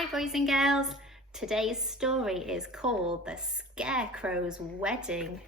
Hi boys and girls, today's story is called The Scarecrow's Wedding.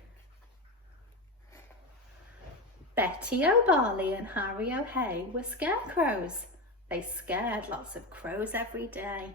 Betty O'Barley and Harry O'Hay were scarecrows. They scared lots of crows every day.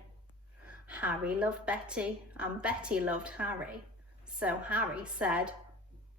Harry loved Betty and Betty loved Harry. So Harry said,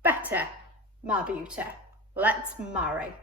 "Betty, my beauty, let's marry.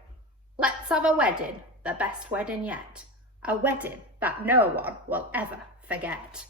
Let's have a wedding, the best wedding yet. A wedding that no one will ever forget."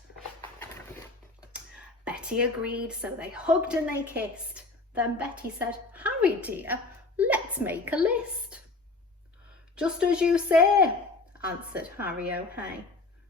Betty agreed, so they hugged and they kissed. Then Betty said, "Harry dear, let's make a list." "Just as you say," answered Harry O'Hay.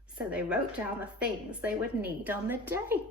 So they wrote down the things they would need on the day.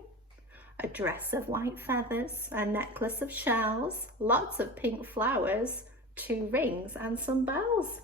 A dress of white feathers, a necklace of shells, lots of pink flowers, 2 rings and some bells.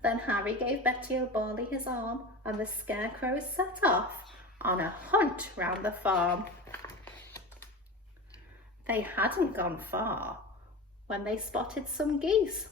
Then Harry gave Betty O'Barley his arm and the scarecrows set off on a hunt round the farm. They hadn't gone far when they spotted some geese.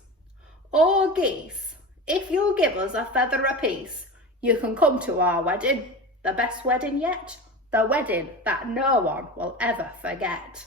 "Oh geese, if you'll give us a feather apiece, you can come to our wedding, the best wedding yet, the wedding that no one will ever forget."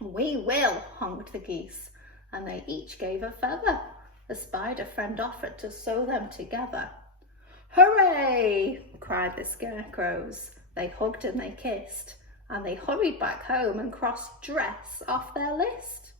"We will," honked the geese, and they each gave a feather. The spider friend offered to sew them together. "Hooray!" cried the scarecrows. They hugged and they kissed, and they hurried back home and crossed dress off their list.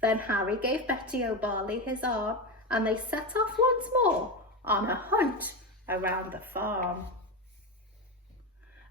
Then Harry gave Betty O'Barley his arm, and they set off once more on a hunt around the farm.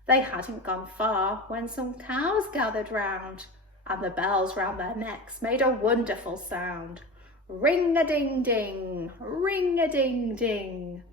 They hadn't gone far when some cows gathered round, and the bells round their necks made a wonderful sound. Ring-a-ding-ding, ring-a-ding-ding.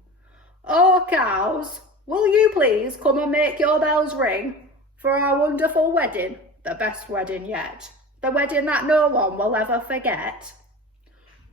"Oh cows, will you please come and make your bells ring for our wonderful wedding, the best wedding yet, the wedding that no one will ever forget?"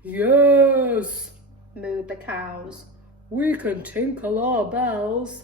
"Yes," mooed the cows, "we can tinkle our bells."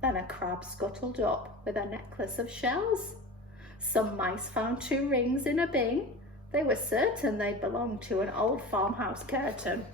Then a crab scuttled up with a necklace of shells. Some mice found 2 rings in a bin. They were certain they belonged to an old farmhouse curtain.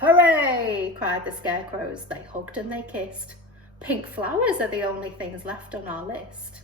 "Hooray!" cried the scarecrows. They hugged and they kissed. "Pink flowers are the only things left on our list."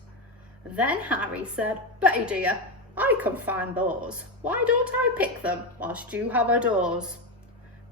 Then Harry said, "Betty dear, I can find those. Why don't I pick them whilst you have a doze?"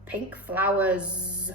Pink flowers,"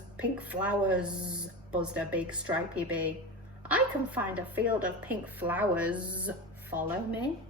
buzzed a big stripy bee. "I can find a field of pink flowers. Follow me."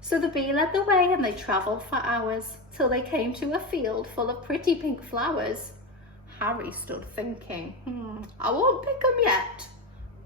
So the bee led the way and they travelled for hours till they came to a field full of pretty pink flowers. Harry stood thinking, I won't pick them yet.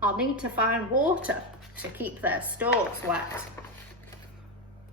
I'll need to find water to keep their stalks wet.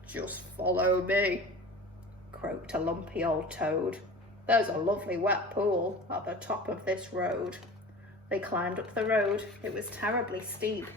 "Just follow me," croaked a lumpy old toad. "There's a lovely wet pool at the top of this road." They climbed up the road. It was terribly steep.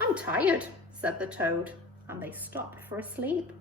"I'm tired," said the toad, and they stopped for a sleep.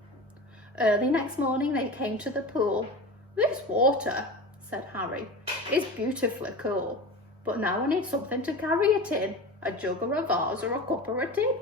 Early next morning they came to the pool. "This water," said Harry, "is beautifully cool, but now I need something to carry it in, a jug or a vase or a cup or a tin."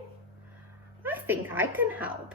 "I think I can help,"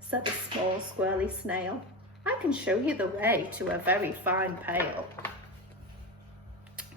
said a small squirrely snail. "I can show you the way to a very fine pail."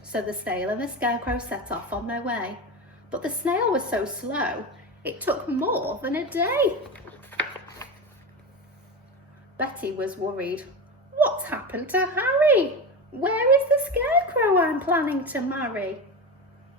So the snail and the scarecrow set off on their way, but the snail was so slow it took more than a day. Betty was worried. "What's happened to Harry? Where is the scarecrow I'm planning to marry?"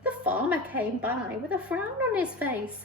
The farmer came by with a frown on his face,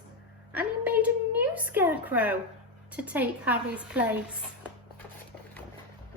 and he made a new scarecrow to take Harry's place.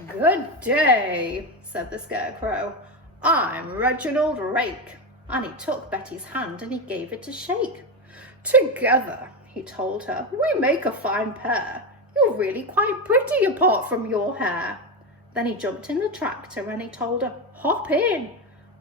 "Good day," said the scarecrow. "I'm Reginald Rake." And he took Betty's hand and he gave it a shake. "Together," he told her, "we make a fine pair. You're really quite pretty apart from your hair." Then he jumped in the tractor and he told her, "Hop in.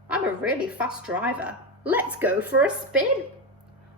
I'm a really fast driver. Let's go for a spin."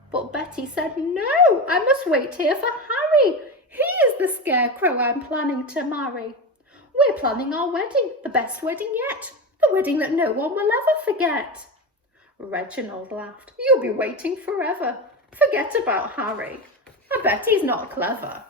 But Betty said, "No, I must wait here for Harry. He is the scarecrow I'm planning to marry. We're planning our wedding, the best wedding yet, the wedding that no one will ever forget." Reginald laughed. "You'll be waiting forever. Forget about Harry. I bet he's not clever."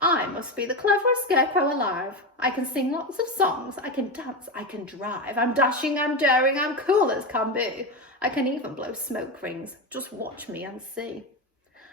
I must be the cleverest scarecrow alive. I can sing lots of songs, I can dance, I can drive. I'm dashing, I'm daring, I'm cool as can be. I can even blow smoke rings, just watch me and see.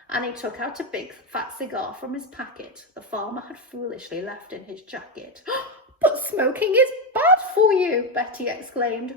And he took out a big fat cigar from his packet the farmer had foolishly left in his jacket. But smoking is bad for you, Betty exclaimed.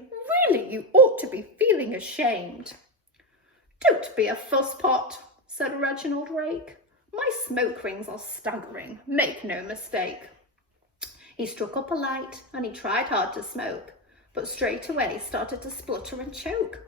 Really, you ought to be feeling ashamed. Don't be a fusspot, said Reginald Rake. My smoke rings are staggering, make no mistake. He struck up a light and he tried hard to smoke, but straight away started to splutter and choke.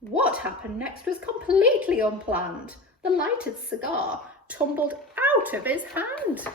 What happened next was completely unplanned. The lighted cigar tumbled out of his hand.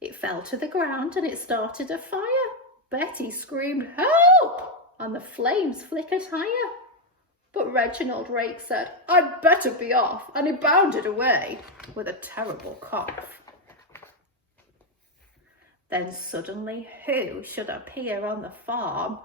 It fell to the ground and it started a fire. Betty screamed, "Help!" and the flames flickered higher. But Reginald Rake said, "I'd better be off," and he bounded away with a terrible cough. Then suddenly who should appear on the farm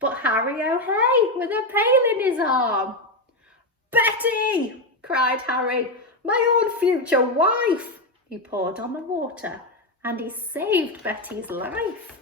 but Harry O'Hay with a pail in his arm. "Betty!" cried Harry, "my own future wife!" He poured on the water and he saved Betty's life.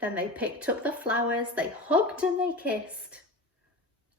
Then they picked up the flowers, they hugged and they kissed.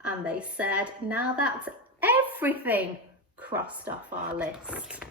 And they said, now that's everything crossed off our list.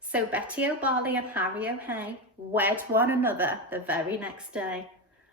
So Betty O'Barley and Harry O'Hay wed one another the very next day.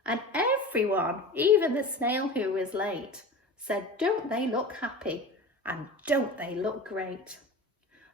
And everyone, even the snail who was late, said, don't they look happy and don't they look great?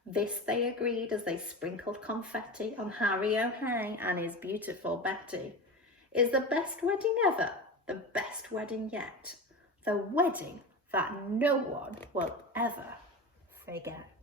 This they agreed as they sprinkled confetti on Harry O'Hay and his beautiful Betty. Is the best wedding ever, the best wedding yet, the wedding that no one will ever forget.